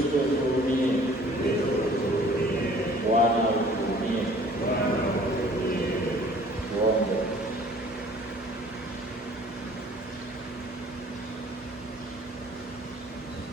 Kristo tuhurumie. Bwana utuhurumie. Tuombe.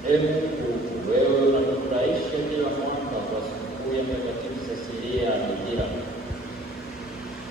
Ee Mungu, wewe unatufurahisha kila mwaka kwa sikukuu ya Mtakatifu Cecilia ya Bikira.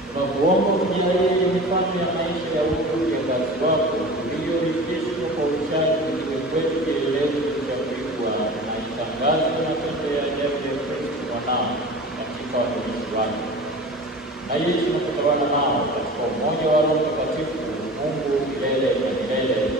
Tunakuomba utujalie mifano ya maisha ya utendakazi wako ulioridhishwa kwa uchaji uliwe kwetu kielelezo cha kuigwa na itangazo na matendo ya ajabu ya Kristo mwanao katika watumishi wake, na Yesu na kutawala nao katika umoja wa Roho Mtakatifu, Mungu milele na milele.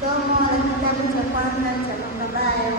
Somo la kitabu cha kwanza cha Makabayo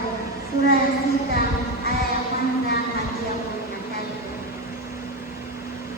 sura ya 6 aya ya 1 hadi ya 13.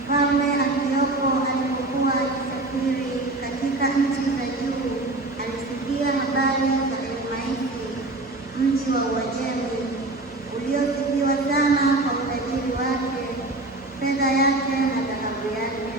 Mfalme Antioko alipokuwa akisafiri katika nchi za juu, alisikia habari za Elmaisi, mji wa Uajemi uliosifiwa sana kwa utajiri wake, fedha yake na dhahabu yake.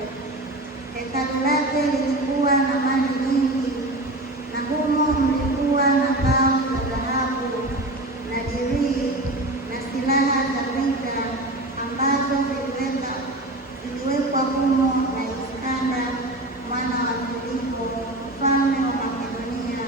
Hekalu lake lilikuwa na mali nyingi, na humo mlikuwa na mbao za dhahabu na dirii na silaha za vita ambazo ziliwekwa humo na Iskanda mwana wa Filipo, mfalme wa Makedonia,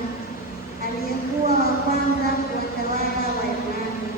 aliyekuwa wa kwanza kuwatawala Wayunani.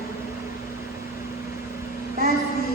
Basi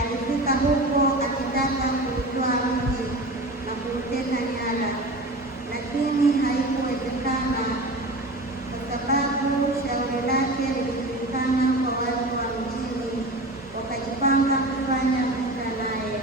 alifika huko akitaka kuutwaa mji na kuuteka nyara, lakini haikuwezekana kwa sababu shauri lake lilijulikana kwa watu wa mjini, wakajipanga kufanya vita naye.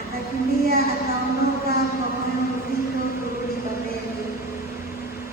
Akakimbia akaondoka kwa moyo mzito kurudi Babeli.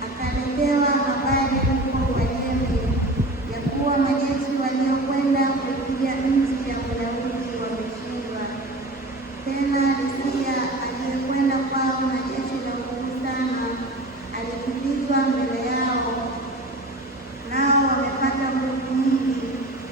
Akaletewa habari huko Uajemi ya kuwa majeshi waliokwenda kuipiga nchi ya Wayahudi wameshindwa. Tena Lisia aliyekwenda kwao na jeshi la nguvu sana alikimbizwa mbele yao, nao wamepata nguvu nyingi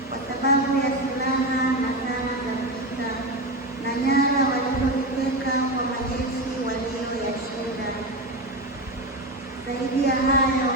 kwa sababu ya silaha na zana za vita na nyara walizoziteka kwa majeshi walioyashinda. Zaidi ya hayo,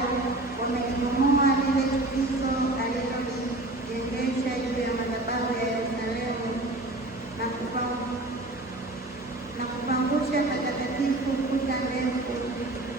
wamelibomoa lile chukizo alilolijengesha juu ya madhabahu ya Yerusalemu na kupangusha patakatifu kuta ndefu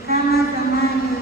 kama zamani,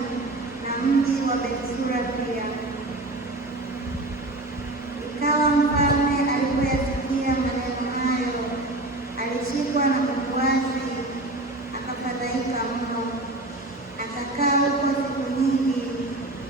na mji wa Bethsura pia. Ikawa mfalme alipoyasikia maneno hayo, alishikwa na bumbuazi, akafadhaika mno. Akakaa huko siku nyingi,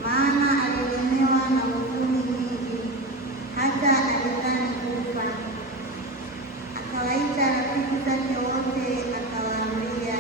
maana alilemewa na huzuni nyingi, hata alidhani kufa. Akawaita rafiki zake wote, akawaambia,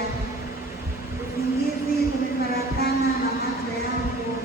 usingizi umefarakana na macho yangu,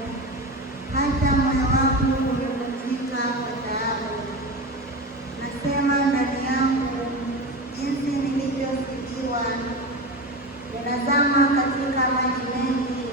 hata moyo wangu umevunjika kwa taabu. Nasema ndani yangu, jinsi nilivyosikiwa, ninazama katika maji mengi.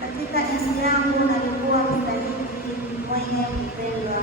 Katika nchi yangu nalikuwa msaliti mwenye kupendwa,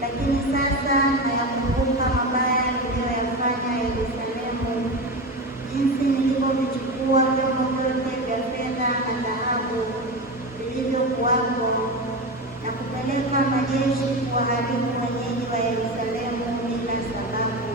lakini sasa nayakumbuka mabaya niliyoyafanya Yerusalemu, jinsi nilivyovichukua vyombo vyote vya fedha na dhahabu vilivyokuwapo na kupeleka majeshi kuwaharibu wenyeji wa Yerusalemu bila sababu.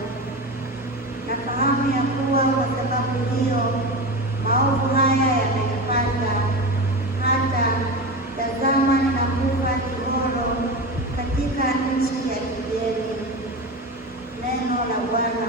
Nafahamu ya kuwa kwa sababu hiyo maovu haya yamenipata, hata tazama, ninakufa kihoro katika nchi ya kigeni. Neno la Bwana.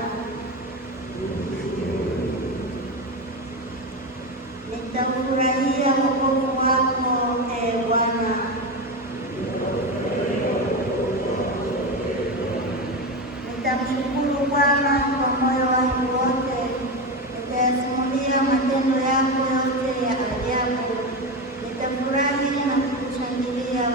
Nitafurahia wokovu wako, Ee Bwana.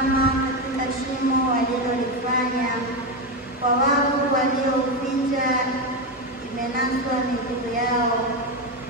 kutazama katika shimo walilolifanya, kwa wavu waliouficha imenaswa miguu yao,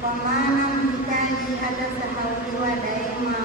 kwa maana mhitaji hatasahauliwa daima,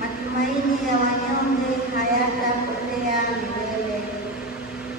matumaini ya wanyonge hayatapotea milele.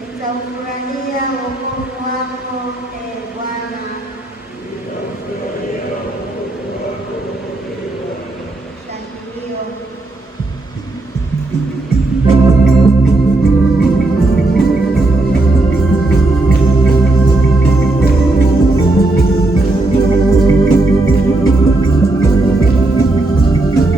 Nitaufurahia wokovu wako, Ee Bwana. Shangilio.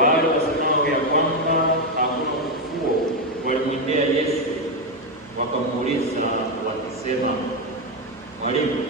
Wale wasemao ya kwamba hakuna ufufuo walimwendea Yesu wakamuuliza wakisema, Mwalimu,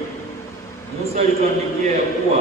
Musa alituandikia ya kuwa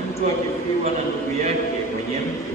mtu akifiwa na ndugu yake mwenye mke,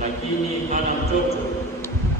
lakini hana mtoto,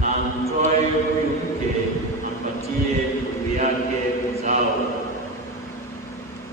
na amtwae huyu mke ampatie ndugu yake uzao.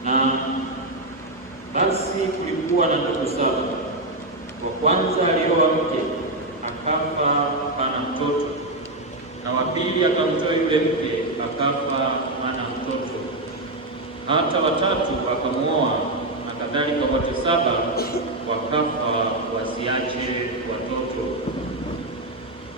Na basi kulikuwa na ndugu saba. Wa kwanza alioa mke, akafa hana mtoto, na wa pili akamtoa yule mke, akafa hana mtoto. Hata watatu akamwoa, na kadhalika wote saba wakafa wasiache watoto.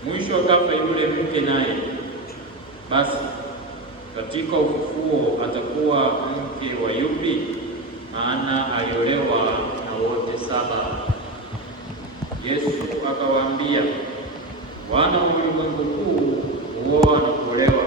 Mwisho akafa yule mke naye. Basi katika ufufuo atakuwa mke wa yupi? Maana aliolewa na wote saba. Yesu akawaambia, wana wa ulimwengu huu huoa na kuolewa,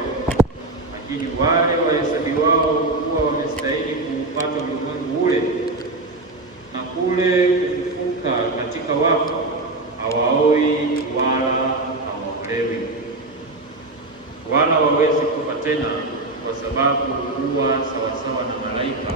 lakini wale wahesabiwao kuwa wamestahili kuupata ulimwengu ule na kule kufufuka katika wafu hawaoi wala hawaolewi, wala wawezi kufa tena, kwa sababu huwa sawasawa na malaika,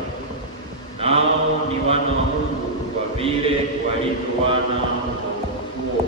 nao ni wana wa Mungu kwa vile walivyo wana wa ufufuo.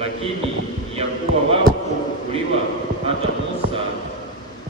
Lakini ya kuwa wafu hufufuliwa, hata Musa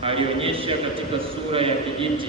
alionyesha katika sura ya kijiti,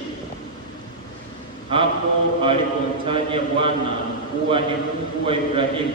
hapo alipomtaja Bwana kuwa ni Mungu wa Ibrahimu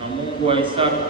na Mungu wa Isaka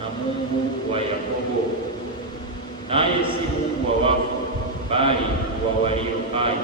na Mungu wa Yakobo, naye si Mungu wa wafu, bali wa walio hai,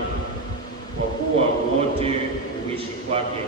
kwa kuwa wote huishi kwake.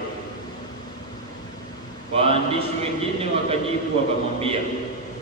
Waandishi wengine wakajibu wakamwambia,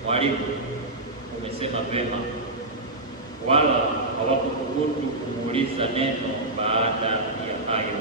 Mwalimu, umesema vema. Wala hawakuthubutu kumuuliza neno baada ya hayo.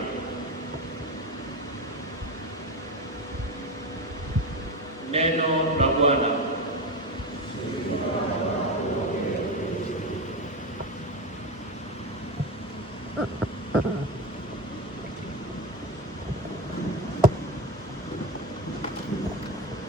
Neno la Bwana.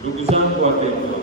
Ndugu zangu wapendwa,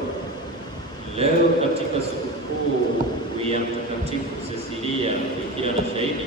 leo katika sikukuu ya Mtakatifu Cecilia Bikira na Shahidi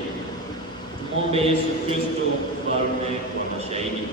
Mwombe Yesu Kristo, mfalme wa mashahidi,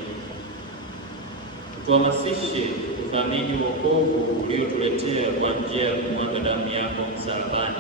tuhamasishe kuthamini wokovu uliotuletea kwa njia ya kumwaga damu yako msalabani.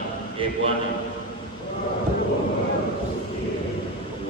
Bwana,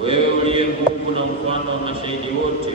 wewe uliye nguvu na mfano wa mashahidi wote,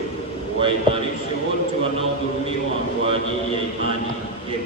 waimarishe wote wanaodhulumiwa kwa ajili ya imani.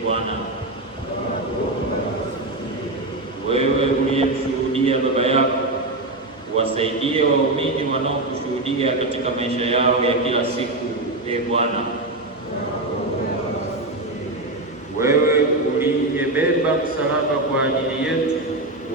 Bwana, wewe uliyemshuhudia Baba yako, wasaidie waumini wanaokushuhudia katika maisha yao ya kila siku. Bwana, wewe uliyebeba msalaba kwa ajili yetu,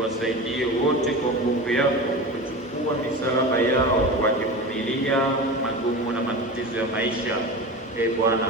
wasaidie wote kwa nguvu yako kuchukua misalaba yao wakivumilia magumu na matatizo ya maisha. Bwana,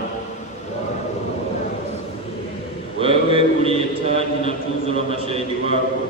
wewe uliye taji na tuzo la mashahidi wako,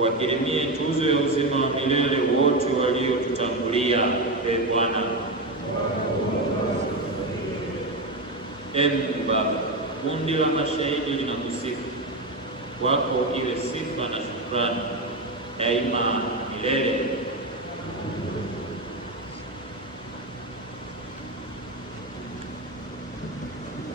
wakirimie tuzo ya uzima wa milele wote waliotutangulia. Bwana, Mungu Baba, kundi la mashahidi linakusifu, kwako iwe sifa na shukrani daima milele.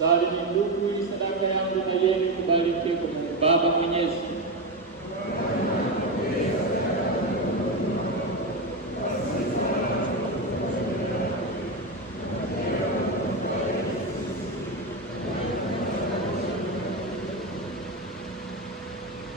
Sali ni ndugu, ili sadaka yangu na yenu kubarikiwe kwa Mungu Baba Mwenyezi.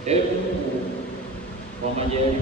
Ee Mungu wa majaribu,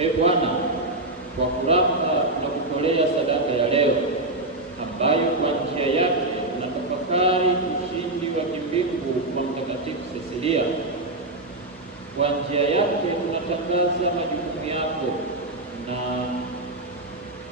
Ee Bwana, kwa furaha na kutolea sadaka ya leo, ambayo kwa njia yake tunatafakari ushindi wa kimbingu kwa Mtakatifu Cecilia. Kwa njia yake tunatangaza majukumu yako na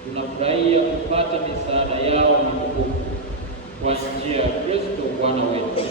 tunafurahia kupata misaada yao mitukufu kwa njia ya Kristo Bwana wetu.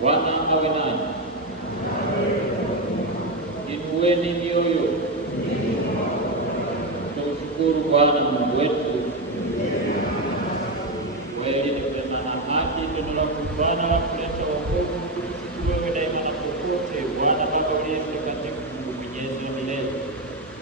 Bwana awe nanyi. Inueni mioyo, tumshukuru Bwana Mungu wetu. Kweli ni wema na haki tendo la kufana la kuleta wokovu, tukushukuru wewe daima na popote, Bwana Baba uliye mtakatifu, Mungu mwenyezi wa milele.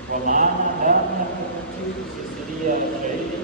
Kwa maana damu ya Mtakatifu Cecilia shahidi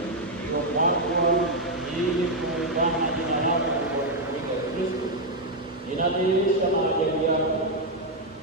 iliyomwagwa ili kuungana jina lako kwa utukufu wa Kristo inadhihirisha maajabu yako.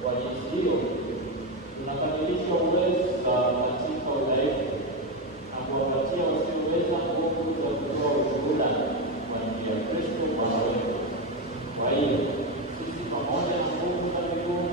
Kwa jinsi hiyo tunakamilisha uweza katika udhaifu na kuwapatia wasioweza nguvu za kutoa ushuhuda kwa njia ya Kristo Bwana wetu. Kwa hiyo sisi pamoja na nguvu za mbinguni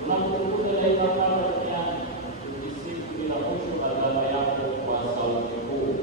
tunakutukuza daima hapa duniani, tukisifu bila mwisho ghadhabu yako kwa sauti kuu.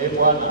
Ee Bwana,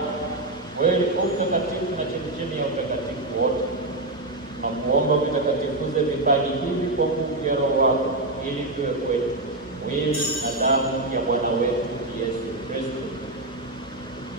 wewe ni mtakatifu na chemchemi ya utakatifu wote, na kuomba vitakatifuze vipaji hivi kwa nguvu ya Roho wako, ili tuwe kwetu mwili na damu ya Bwana wetu Yesu Kristo.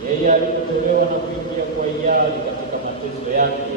Yeye alipotolewa na kuingia kwa hiari katika mateso yake,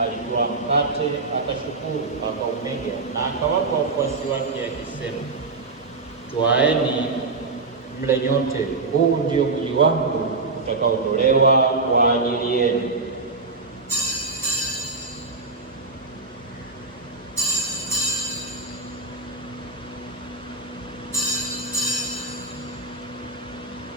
alitoa mkate, akashukuru, akaumega na akawapa wafuasi wake akisema, twaeni mle nyote, huu ndio mwili wangu utakaotolewa kwa ajili yenu.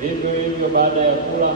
Vivyo hivyo baada ya kula,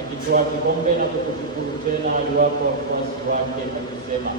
akitoa kikombe na kukushukuru tena, aliwapa wafuasi wake akisema,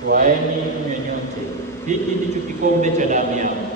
twaeni mnywe nyote, hiki ndicho kikombe cha damu yangu,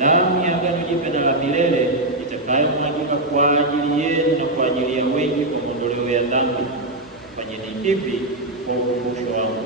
damu ya agano jipya na la milele, itakayomwagika kwa ajili yenu na kwa ajili ya wengi kwa maondoleo ya dhambi. Fanyeni hivi kwa ukumbusho wangu.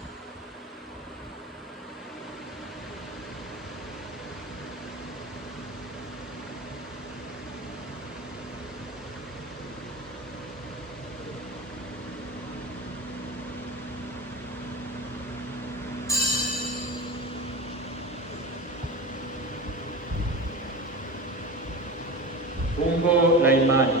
Fumbo la imani.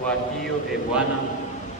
Kwa hiyo, Ee Bwana,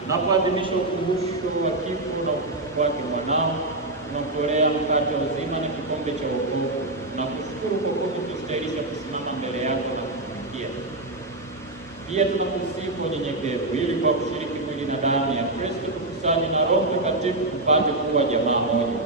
tunapoadhimisha ukumbusho wa kifo na ufufuko wake mwanao, tunamtolea mkate wa uzima na kikombe cha wokovu, na kushukuru kwa kuwa tustahilisha kusimama mbele yako na kutumikia. Pia tunakusihi kwa unyenyekevu, ili kwa kushiriki mwili na damu ya Kristo tukusanye na Roho Mtakatifu tupate kuwa jamaa moja.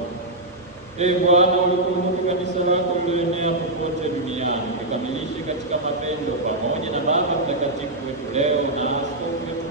Ee Bwana, ulikumbuka kanisa lako lililoenea popote duniani, likamilishe katika mapendo pamoja na Baba Mtakatifu wetu leo na askofu wetu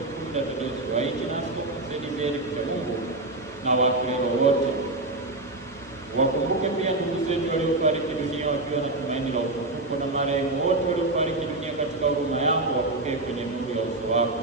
na Wakristo wote. Wakumbuke pia ndugu zetu waliofariki dunia wakiwa na tumaini la ufufuko, na marehemu wote waliofariki dunia katika huruma yako wapokee kwenye nuru ya uso wako.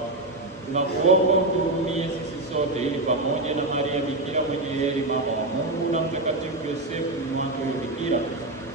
Tunakuomba utuhurumie sisi sote, ili pamoja na Maria Bikira mwenye heri mama wa Mungu na Mtakatifu Yosefu mume wake huyo Bikira,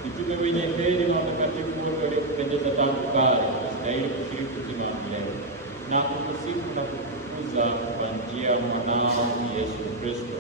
mitume wenye heri na watakatifu wote waliokupendeza tangu kale, wastahili kushiriki uzima wa milele na kukusifu na kukutukuza kwa njia ya mwanao Yesu Kristo.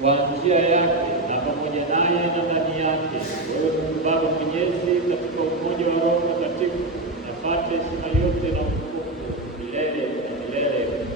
Kwa njia yake na pamoja naye na ndani yake, wewe Mungu Baba Mwenyezi, katika umoja wa Roho Mtakatifu, napate heshima yote na utukufu milele na milele.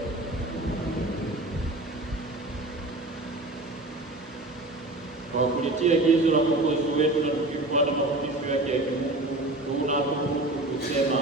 Kwa kulitia agizo la Mwokozi wetu na tukifuata mafundisho yake ya kimungu, tunathubutu kusema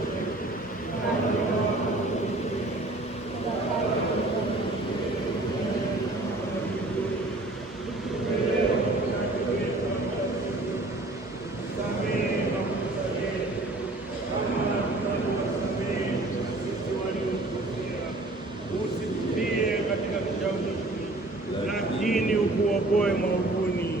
lakini ukuokoe maovuni.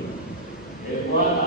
Ee Bwana,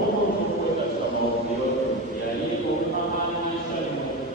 utuokoe katika maovu yote yaliyofungamana na maishani mwetu,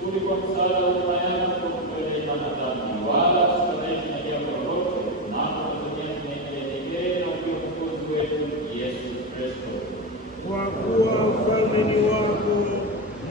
kusudi kwa msaada wa huruma yako tuepukane na dhambi, wala tusifadhaishwe na jambo lolote, tunapotazamia tunyenyekevu na ukiwa Mwokozi wetu Yesu Kristo. Kwa kuwa ufalme ni wako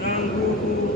na nguvu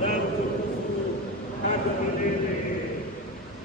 na utukufu hata milele.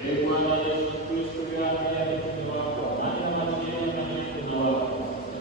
Ee Bwana Yesu Kristo, yaambia mitume wako, amani na majieni na mtu na wako,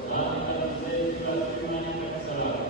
sasa kazi zetu kila siku na kanisa lako.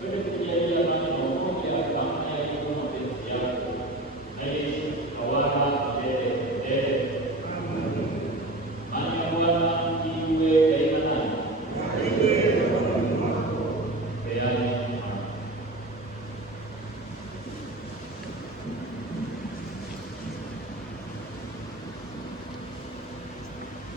Wewe tujalie amani na umoja kama yalivyo mapenzi yako, na Yesu tawala milele milele. Amani ya Bwana iwe daima nanyi. Peane amani.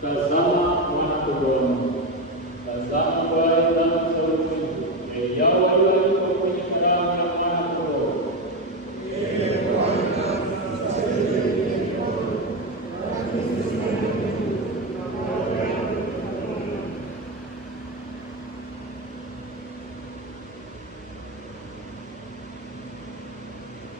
Tazama mwana-kondoo, tazama Bwana dhambi za ulimwengu, heri yao walioalikwa kwenye karamu ya mwana-kondoo.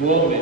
Tuombe.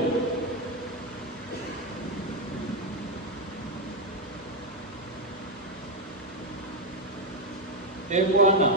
Ee Bwana,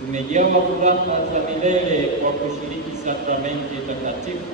tumejawa furaha za milele kwa kushiriki sakramenti takatifu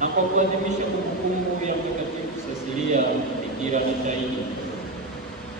na kwa kuadhimisha kumbukumbu ya Mtakatifu Cecilia bikira na shahidi.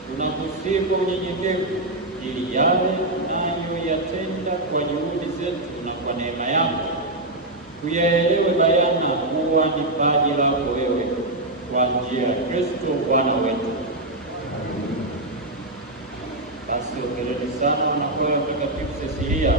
Tunakusihi kwa unyenyekevu ili yale tunayoyatenda kwa juhudi zetu na kwa neema yako tuyaelewe bayana kuwa ni paji lako wewe, kwa njia ya Kristo Bwana wetu. Basi ongereni sana wanakwaya wa Mtakatifu Cecilia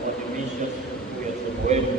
kwa kuadhimisha sikukuu ya somo wetu.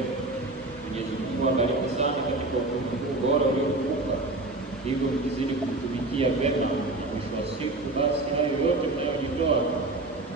Mwenyezi Mungu awabariki sana katika utumishi bora uliotukuka, hivyo mkizidi kumtumikia vema, na mwisho wa siku basi hayo yote mnayojitoa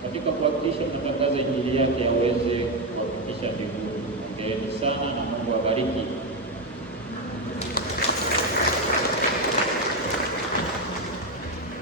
katika kuhakikisha mnatangaza Injili yake yaweze kuwafikisha mbinguni. Hongereni sana na Mungu awabariki.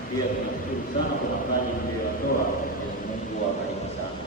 Pia tunashukuru sana kwa mapaji mliyoyatoa. Mungu awabariki sana.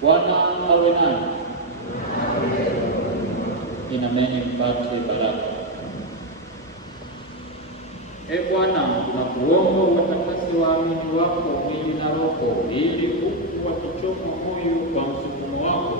Bwana awe nanyi. Inameni mpate baraka. Ee Bwana, tunakuomba watakase waamini wako mwili na roho, ili huku wakichoma moyo kwa msukumo wako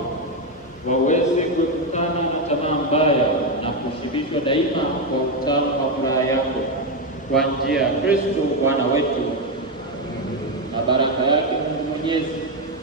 waweze kuepukana na tamaa mbaya na kushibishwa daima kwa utamu wa furaha yako, kwa njia ya Kristo Bwana wetu. Na baraka yake Mungu Mwenyezi,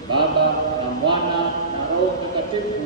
Baba na Mwana na Roho Mtakatifu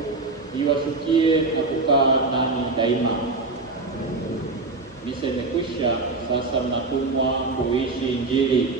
iwashukie na kukaa nani daima. Misa imekwisha, sasa mnatumwa kuishi Injili.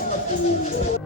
Mtakatifu.